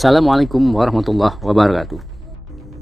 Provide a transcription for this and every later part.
Assalamualaikum warahmatullahi wabarakatuh.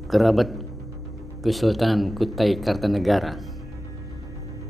Kerabat Kesultanan Kutai Kartanegara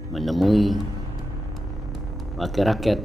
menemui wakil rakyat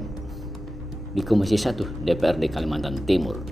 di Komisi 1 DPRD Kalimantan Timur.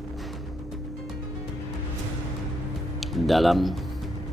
Dalam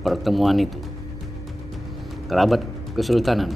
pertemuan itu, kerabat Kesultanan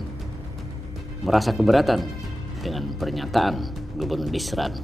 merasa keberatan dengan pernyataan Gubernur Disran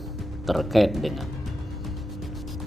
terkait dengan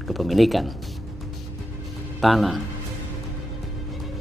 kepemilikan tanah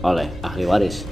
oleh ahli waris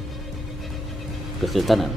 Kesultanan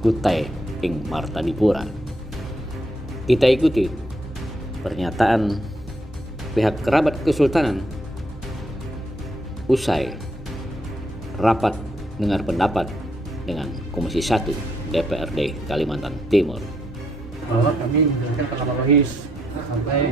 Kutai ing Martadipura. Kita ikuti pernyataan pihak kerabat Kesultanan usai rapat dengar pendapat dengan Komisi 1 DPRD Kalimantan Timur. Bahwa kami menjalankan kronologis sampai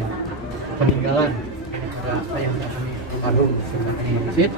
peninggalan ayah kami almarhum Sultan Mahmud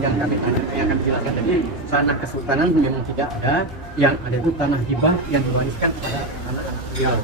yang kami akan jelaskan tadi. Tanah kesultanan memang tidak ada, yang ada itu tanah hibah yang diwariskan kepada anak-anak beliau.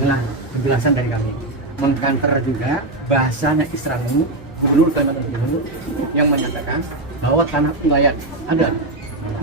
Inilah penjelasan dari kami. Mengkanter juga bahasanya Isra'mu Gubernur Kalimantan Timur yang menyatakan bahwa tanah wilayah ada,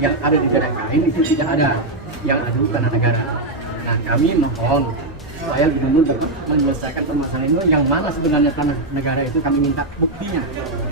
yang ada di negara lain itu tidak ada, yang ada itu tanah negara. Nah, kami mohon supaya Gubernur dapat menyelesaikan permasalahan ini, yang mana sebenarnya tanah negara itu kami minta buktinya.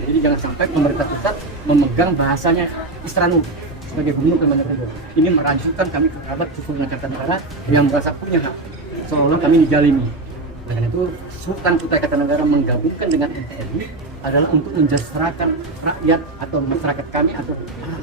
Jadi jangan sampai pemerintah pusat memegang bahasanya Isra'mu sebagai Gubernur Kalimantan Timur. Ini merancungkan kami kerabat Kesultanan Kartanegara yang merasa punya hak, seolah kami dijalimi. Dengan itu Sultan Kutai Kartanegara menggabungkan dengan NTRI adalah untuk mensejahterakan rakyat atau masyarakat kami atau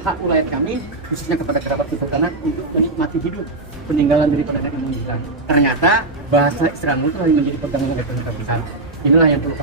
hak wilayah kami, khususnya kepada kerabat kesultanan untuk menikmati hidup peninggalan daripada nenek moyang kita. Ternyata bahasa Isra'mu itu hanya menjadi pegangan oleh pemerintah pusat. Inilah yang perlu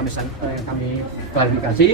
kami klarifikasi.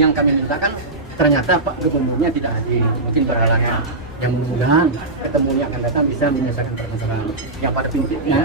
Yang kami mintakan, ternyata Pak Gubernurnya tidak hadir, mungkin berhalangan. Yang mudah-mudahan ketemunya akan datang bisa menyelesaikan permasalahan. Yang pada prinsipnya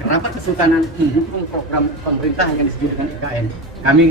kerabat kesultanan mendukung program pemerintah yang disebut dengan IKN. Kami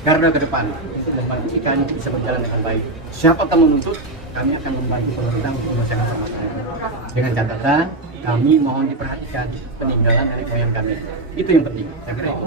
garda ke depan untuk membantu IKN itu bisa berjalan dengan baik. Siapa yang menuntut, kami akan membantu pemerintah untuk menyelesaikan permasalahan. Dengan catatan, kami mohon diperhatikan peninggalan nenek moyang kami. Itu yang penting. Saya kira itu.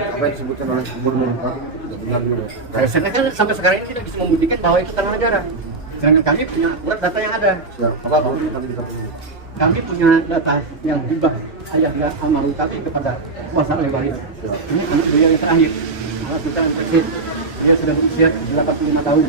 Apa yang disebutkan oleh Gubernur Pak? Saya kan sampai sekarang ini tidak bisa membuktikan bahwa itu tanah negara. Sedangkan kami punya akurat data yang ada. Apa bukti kami kita punya? Kami punya data yang hibah ayah almarhum kami kepada kuasa ahli waris. Ini anak beliau yang terakhir, Anak Sultan Presiden. Beliau sudah berusia 85 tahun.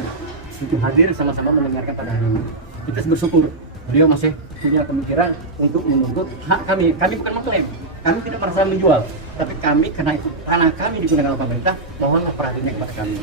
Itu hadir sama-sama mendengarkan pada hari ini. Kita bersyukur beliau masih punya pemikiran untuk menuntut hak kami. Kami bukan mengklaim, kami tidak merasa menjual, tapi kami karena itu tanah kami digunakan oleh pemerintah, mohonlah perhatiannya kepada kami.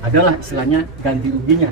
Adalah istilahnya ganti ruginya.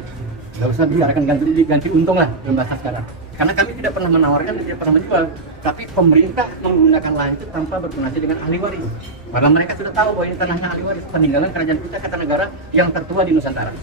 Gak usah bicarakan ganti rugi, ganti untung lah dalam bahasa sekarang. Karena kami tidak pernah menawarkan, tidak pernah menjual, tapi pemerintah menggunakan lahan itu tanpa berkoordinasi dengan ahli waris. Padahal mereka sudah tahu bahwa ini tanahnya ahli waris, peninggalan Kerajaan Kutai Kartanegara yang tertua di Nusantara.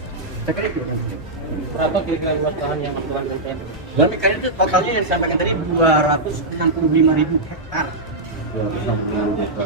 Saya kira itu. Berapa kira-kira luas lahan yang masuk dalam IKN? Dalam IKN itu totalnya yang disampaikan tadi 265.000 hektar.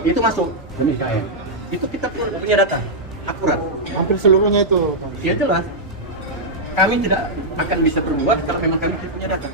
Itu masuk dalam IKN. Itu kita punya data akurat. Hampir seluruhnya itu. Ya jelas. Kami tidak akan bisa berbuat kalau memang kami tidak punya data.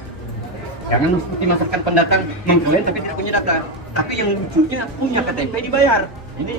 Jangan seperti masyarakat pendatang mengklaim tapi tidak punya data. Tapi yang lucunya punya KTP dibayar. Ini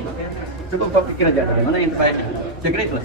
cukup kau pikir aja bagaimana yang dibayar itu. Saya kira itu.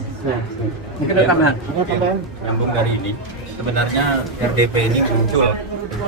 Mungkin ada tambahan. Nyambung dari ini, sebenarnya RDP ini muncul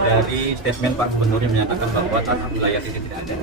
dari statement Pak Gubernur yang menyatakan bahwa tanah wilayah itu tidak ada.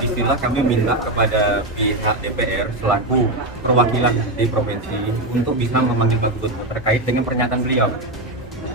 Istilah kami minta kepada pihak DPR selaku perwakilan di provinsi untuk bisa memanggil Pak Gubernur terkait dengan pernyataan beliau.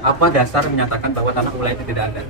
Apa dasar menyatakan bahwa tanah wilayah itu tidak ada?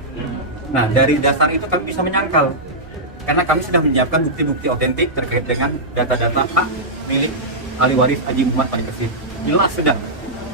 Nah, dari dasar itu kami bisa menyangkal. Karena kami sudah menyiapkan bukti-bukti otentik terkait dengan data-data hak milik ahli waris Haji Muhammad Parikesit. Jelas sudah.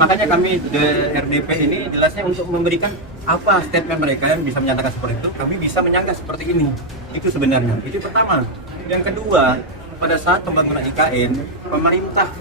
Makanya kami di RDP ini jelasnya untuk memberikan apa statement mereka yang bisa menyatakan seperti itu, kami bisa menyangka seperti ini. Itu sebenarnya. Itu pertama. Yang kedua, pada saat pembangunan IKN, pemerintah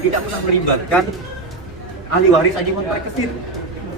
tidak pernah melibatkan ahli waris Haji Muhammad Parikesit.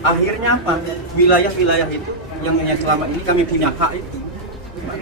Akhirnya apa? Wilayah-wilayah itu yang selama ini kami punya hak itu,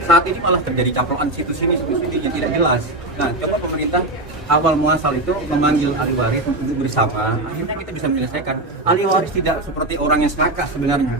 saat ini malah terjadi caplokan situs ini yang tidak jelas. Nah, coba pemerintah awal muasal itu memanggil ahli waris untuk duduk bersama, akhirnya kita bisa menyelesaikan. Ahli waris tidak seperti orang yang serakah sebenarnya.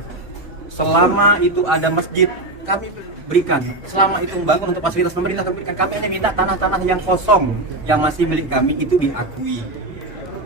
Selama itu ada masjid, kami berikan. Selama itu membangun untuk fasilitas pemerintah kami berikan. Kami hanya minta tanah-tanah yang kosong yang masih milik kami itu diakui.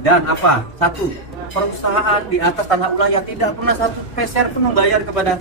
Dan apa? Satu, perusahaan di atas tanah wilayah tidak pernah satu peser pun membayar kepada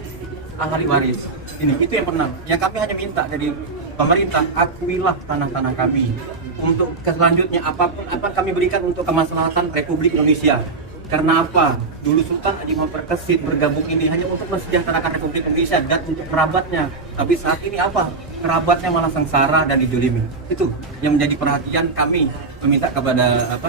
ahli waris. Ini itu yang pernah. Yang kami hanya minta dari pemerintah, akuilah tanah-tanah kami. Untuk selanjutnya apapun apa kami berikan untuk kemaslahatan Republik Indonesia. Karena apa? Dulu Sultan Haji Muhammad Berkesit bergabung ini hanya untuk mensejahterakan Republik Indonesia dan untuk kerabatnya. Tapi saat ini apa? Kerabatnya malah sengsara dan didolimi. Itu yang menjadi perhatian kami meminta kepada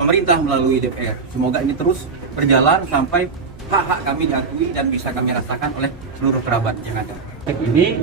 pemerintah melalui DPR. Semoga ini terus berjalan sampai hak-hak kami diakui dan bisa kami rasakan oleh seluruh kerabat yang ada. Ini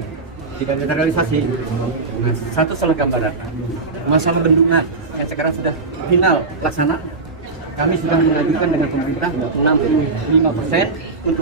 tidak generalisasi. Nah, satu salah gambaran. Masalah bendungan yang sekarang sudah final laksana. Kami sudah mengajukan dengan pemerintah 65% untuk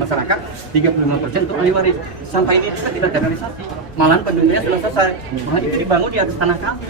masyarakat, 35% untuk ahli waris. Sampai ini juga tidak generalisasi. Malahan bendungannya sudah selesai. Malah itu dibangun di atas tanah kami.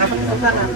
Apa kesultanan?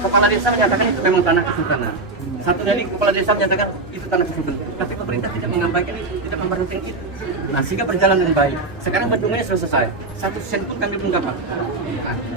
Kepala desa menyatakan itu memang tanah kesultanan. Satu dari kepala desa menyatakan itu tanah kesultanan. Tapi pemerintah tidak mengabaikan itu, tidak memperhatikan itu. Nah, sehingga berjalan dengan baik. Sekarang bendungannya sudah selesai. 1 sen pun kami belum dapat.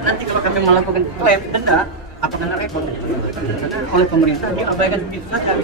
Nanti kalau kami melakukan klaim denda, apa kena repot? Karena oleh pemerintah diabaikan begitu saja.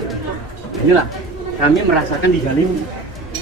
Inilah kami merasakan dijalimi.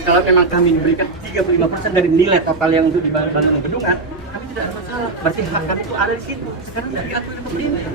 Kalau memang kami diberikan 35% dari nilai total yang untuk dibangun bendungan, kami tidak ada masalah. Berarti hak kami itu ada di situ. Sekarang tidak diakui oleh pemerintah,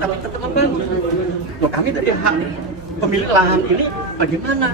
tapi tetap membangun. Loh, kami dari hak pemilik lahan ini bagaimana?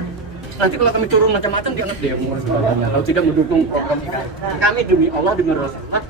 Nanti kalau kami turun macam-macam dianggap demo dan sebagainya. Kalau tidak mendukung program kita, kami demi Allah demi Rasulullah,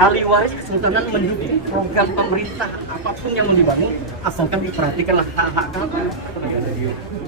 ahli waris kesultanan mendukung program pemerintah apapun yang mau dibangun asalkan diperhatikanlah hak-hak kami.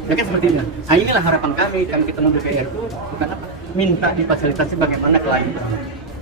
Ya kan seperti ini. Nah, inilah harapan kami ketemu DPR itu bukan apa, minta difasilitasi bagaimana kelanjutan.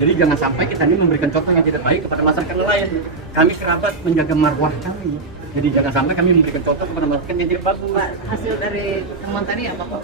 Jadi jangan sampai kita ini memberikan contoh yang tidak baik kepada masyarakat lain. Kami kerabat menjaga marwah kami. Jadi jangan sampai kami memberikan contoh kepada masyarakat yang tidak bagus. Pak, hasil dari temuan tadi apa Pak?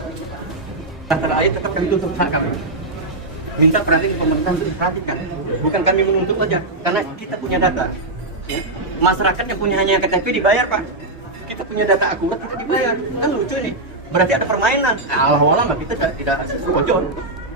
Antara lain tetap kami tuntut hak kami. Minta perhatian pemerintah untuk diperhatikan. Bukan kami menuntut saja, karena kita punya data. Ya. Masyarakat yang punya hanya KTP dibayar Pak. Kita punya data akurat tidak dibayar. Kan lucu nih. Berarti ada permainan. Nah, Allah kita tidak sesuai.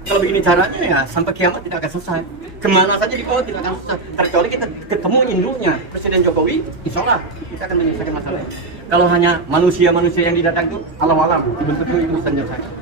Kalau begini caranya ya sampai kiamat tidak akan selesai. Kemana saja dibawa tidak akan selesai. Kecuali kita ketemu induknya Presiden Jokowi, insya Allah kita akan menyelesaikan masalah. Kalau hanya manusia-manusia yang didatang itu alam-alam, bentuk itu bisa menyelesaikan.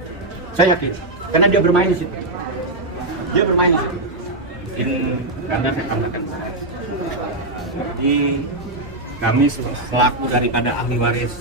Saya yakin, karena dia bermain di situ. Dia bermain di situ. Karena saya tambahkan, jadi kami selaku daripada ahli waris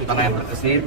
Sultan Ayam Berkesit,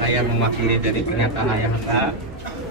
saya mewakili dari pernyataan Ayahanda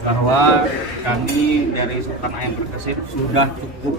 bahwa kami dari Sultan Ayam Berkesit sudah cukup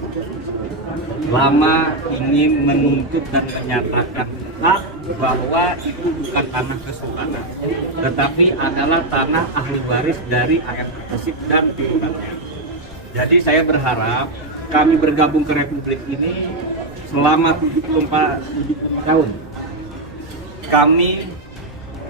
lama ingin menuntut dan menyatakan bahwa itu bukan tanah kesultanan, tetapi adalah tanah ahli waris dari Ayam Berkesit dan turutannya. Jadi saya berharap kami bergabung ke Republik ini selama 74 tahun. Kami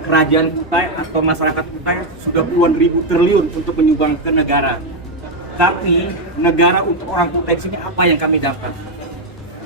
kerajaan Kutai atau masyarakat Kutai sudah puluhan ribu triliun untuk menyumbang ke negara. Tapi negara untuk orang Kutai di sini apa yang kami dapat?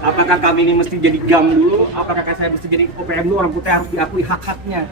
Apakah kami ini mesti jadi GAM dulu? Apakah saya mesti jadi OPM dulu? Orang Kutai harus diakui hak-haknya.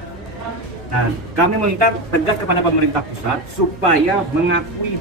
Nah, kami meminta tegas kepada pemerintah pusat supaya mengakui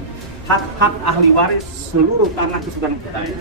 hak-hak ahli waris seluruh tanah Kesultanan Kutai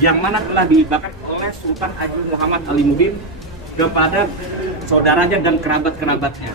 yang mana telah dihibahkan oleh Sultan Haji Muhammad Alimuddin kepada saudaranya dan kerabat-kerabatnya.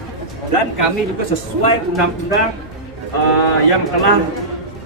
Dan kami juga sesuai undang-undang yang telah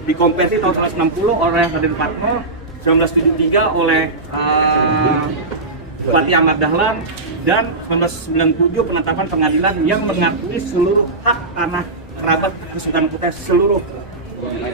dikonversi tahun 1960 oleh Raden Fatma, 1973 oleh Bupati Ahmad Dahlan, dan 1997 penetapan pengadilan yang mengakui seluruh hak tanah kerabat Kesultanan Kutai seluruh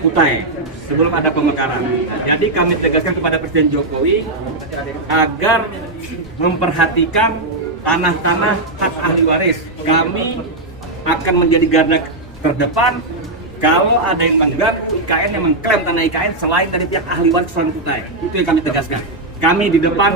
Kutai sebelum ada pemekaran. Jadi kami tegaskan kepada Presiden Jokowi agar memperhatikan tanah-tanah hak ahli waris. Kami akan menjadi garda terdepan kalau ada yang mengganggu IKN yang mengklaim tanah IKN selain dari pihak ahli waris Kesultanan Kutai. Itu yang kami tegaskan. Kami di depan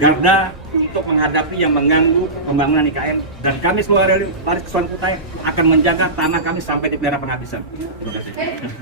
garda untuk menghadapi yang mengganggu pembangunan IKN, dan kami semua waris Kesultanan Kutai akan menjaga tanah kami sampai di daerah penghabisan.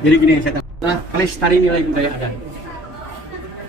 Jadi gini, saya pelestari nilai budaya adat.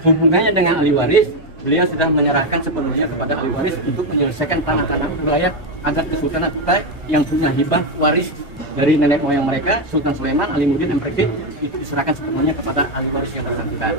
Hubungannya dengan ahli waris, beliau sudah menyerahkan sepenuhnya kepada ahli waris untuk menyelesaikan tanah-tanah wilayah agar kesultanan kita yang punya hibah waris dari nenek moyang mereka, Sultan Sulaiman, Alimuddin, Emprekit, itu diserahkan sepenuhnya kepada ahli waris yang bersangkutan.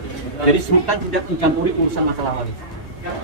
Jadi sultan tidak mencampuri urusan masalah waris.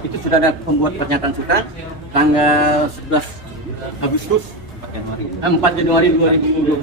Itu sudah ada pembuat pernyataan sultan tanggal 11 Agustus 4 Januari 2021,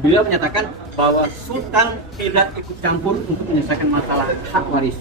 beliau menyatakan bahwa sultan tidak ikut campur untuk menyelesaikan masalah hak waris.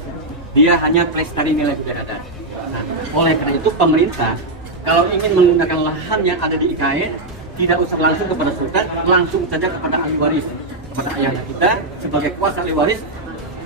Dia hanya pelestari nilai budaya adat. Nah, oleh karena itu pemerintah kalau ingin menggunakan lahan yang ada di IKN tidak usah langsung kepada sultan, langsung saja kepada ahli waris, kepada ayah kita sebagai kuasa ahli waris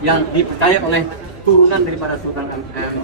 yang dipercaya oleh turunan daripada Sultan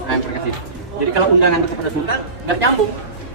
Emprekit. Jadi kalau undangan kepada sultan nggak nyambung.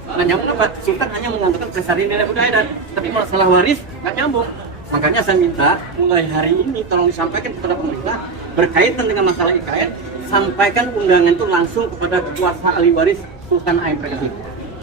Nggak nyambung apa? Sultan hanya mengatakan pelestari nilai budaya adat, tapi masalah waris nggak nyambung. Makanya saya minta mulai hari ini tolong disampaikan kepada pemerintah berkaitan dengan masalah IKN, sampaikan undangan itu langsung kepada kuasa ahli waris Sultan Emprekit.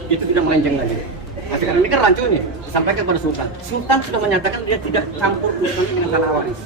Itu tidak melenceng lagi. Nah, sekarang ini kan rancu nih, disampaikan kepada Sultan. Sultan sudah menyatakan dia tidak campur urusan dengan masalah waris.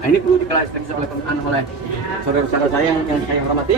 Nah, ini perlu diklarifikasi oleh saudara-saudara saya yang saya hormati,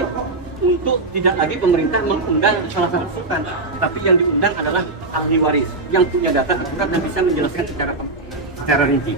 untuk tidak lagi pemerintah mengundang salah satu sultan, tapi yang diundang adalah ahli waris yang punya data akurat dan bisa menjelaskan secara rinci.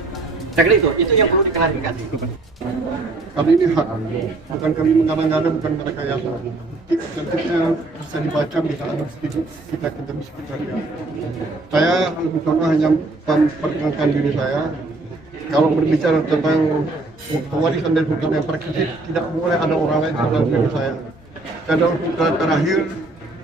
Saya kira itu yang perlu diklarifikasi. Kami ini hak, bukan kami mengada-ngada, bukan merekayasa. Tentunya bisa dibaca misalnya sedikit kita demi sekitar ya. Saya misalnya hanya memperkenalkan diri saya. Kalau berbicara tentang warisan dari Sultan Emprekit, tidak boleh ada orang lain selain diri saya. Dan dalam sultan terakhir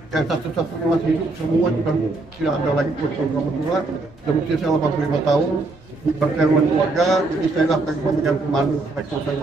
yang satu-satunya masih hidup, semua sudah tidak ada lagi kebetulan. Dan usia saya 85 tahun, berkeluarga keluarga, jadi saya lah pemegang pemandu Sultan.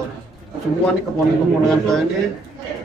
Semua nih keponakan saya ini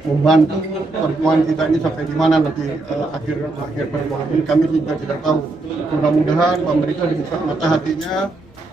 membantu perjuangan kita ini sampai di mana nanti akhir perjuangan ini kami juga tidak tahu. Mudah-mudahan pemerintah dibuka mata hatinya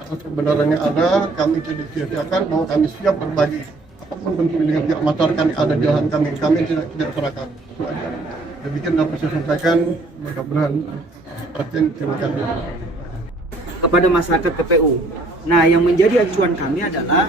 atas kebenaran yang ada, kami tidak sia-siakan bahwa kami siap berbagi apapun bentuk dengan pihak masyarakat yang ada di lahan kami tidak serahkan. Demikian dapat saya sampaikan, mudah-mudahan perhatian, terima kasih. Kepada masyarakat PPU. Nah, yang menjadi acuan kami adalah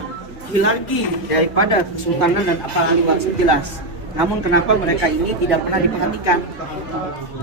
hierarki daripada kesultanan dan ahli waris jelas. Namun kenapa mereka ini tidak pernah diperhatikan?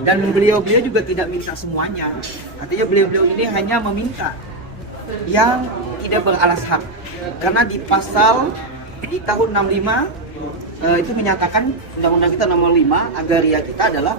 Dan beliau-beliau juga tidak minta semuanya. Artinya beliau-beliau ini hanya meminta yang tidak beralas hak. Karena di pasal di tahun 65 itu menyatakan undang-undang kita nomor 5 agraria kita adalah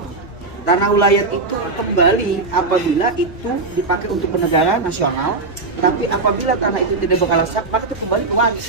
tanah wilayah itu kembali apabila itu dipakai untuk penegara nasional, tapi apabila tanah itu tidak beralas hak maka itu kembali ke waris.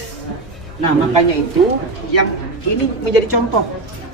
Nah, makanya itu yang ini menjadi contoh,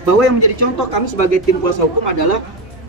bahwa yang menjadi contoh kami sebagai tim kuasa hukum adalah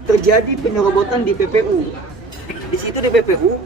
terjadi penyerobotan di PPU. Di situ di PPU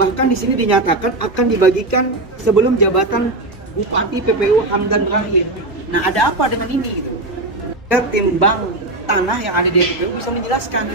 bahkan di sini dinyatakan akan dibagikan sebelum jabatan Bupati PPU Hamdan berakhir. Nah, ada apa dengan ini gitu? Tim bank tanah yang ada di PPU bisa menjelaskan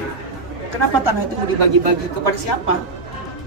kenapa tanah itu dibagi-bagi kepada siapa.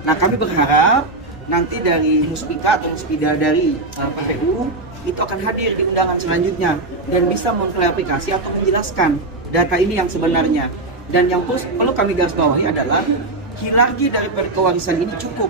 Nah, kami berharap nanti dari Muspika atau Muspida dari PPU itu akan hadir di undangan selanjutnya dan bisa mengklarifikasi atau menjelaskan data ini yang sebenarnya. Dan yang perlu kami garis bawahi adalah hierarki daripada kewarisan ini cukup.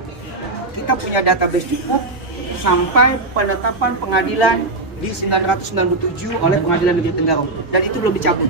Kita punya database cukup sampai penetapan pengadilan di 1997 oleh Pengadilan Negeri Tenggarong, dan itu belum dicabut.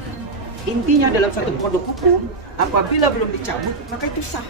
Intinya dalam satu produk hukum, apabila belum dicabut maka itu sah,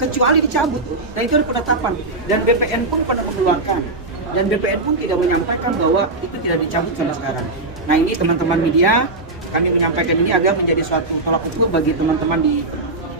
kecuali dicabut, dan itu ada penetapan. Dan BPN pun pernah mengeluarkan, dan BPN pun tidak menyampaikan bahwa itu tidak dicabut sampai sekarang. Nah, ini teman-teman media, kami menyampaikan ini agar menjadi suatu tolak ukur bagi teman-teman di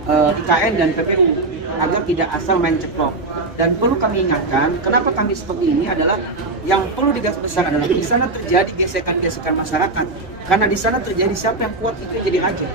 IKN dan PPU agar tidak asal main ceplok. Dan perlu kami ingatkan, kenapa kami seperti ini adalah yang perlu digaris besar adalah di sana terjadi gesekan-gesekan masyarakat. Karena di sana terjadi siapa yang kuat itu yang jadi raja.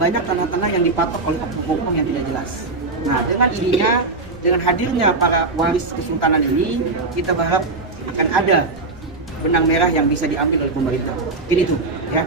Banyak tanah-tanah yang dipatok oleh oknum yang tidak jelas. Nah, dengan ininya, dengan hadirnya para waris kesultanan ini, kita berharap akan ada benang merah yang bisa diambil oleh pemerintah. Ini tuh, ya.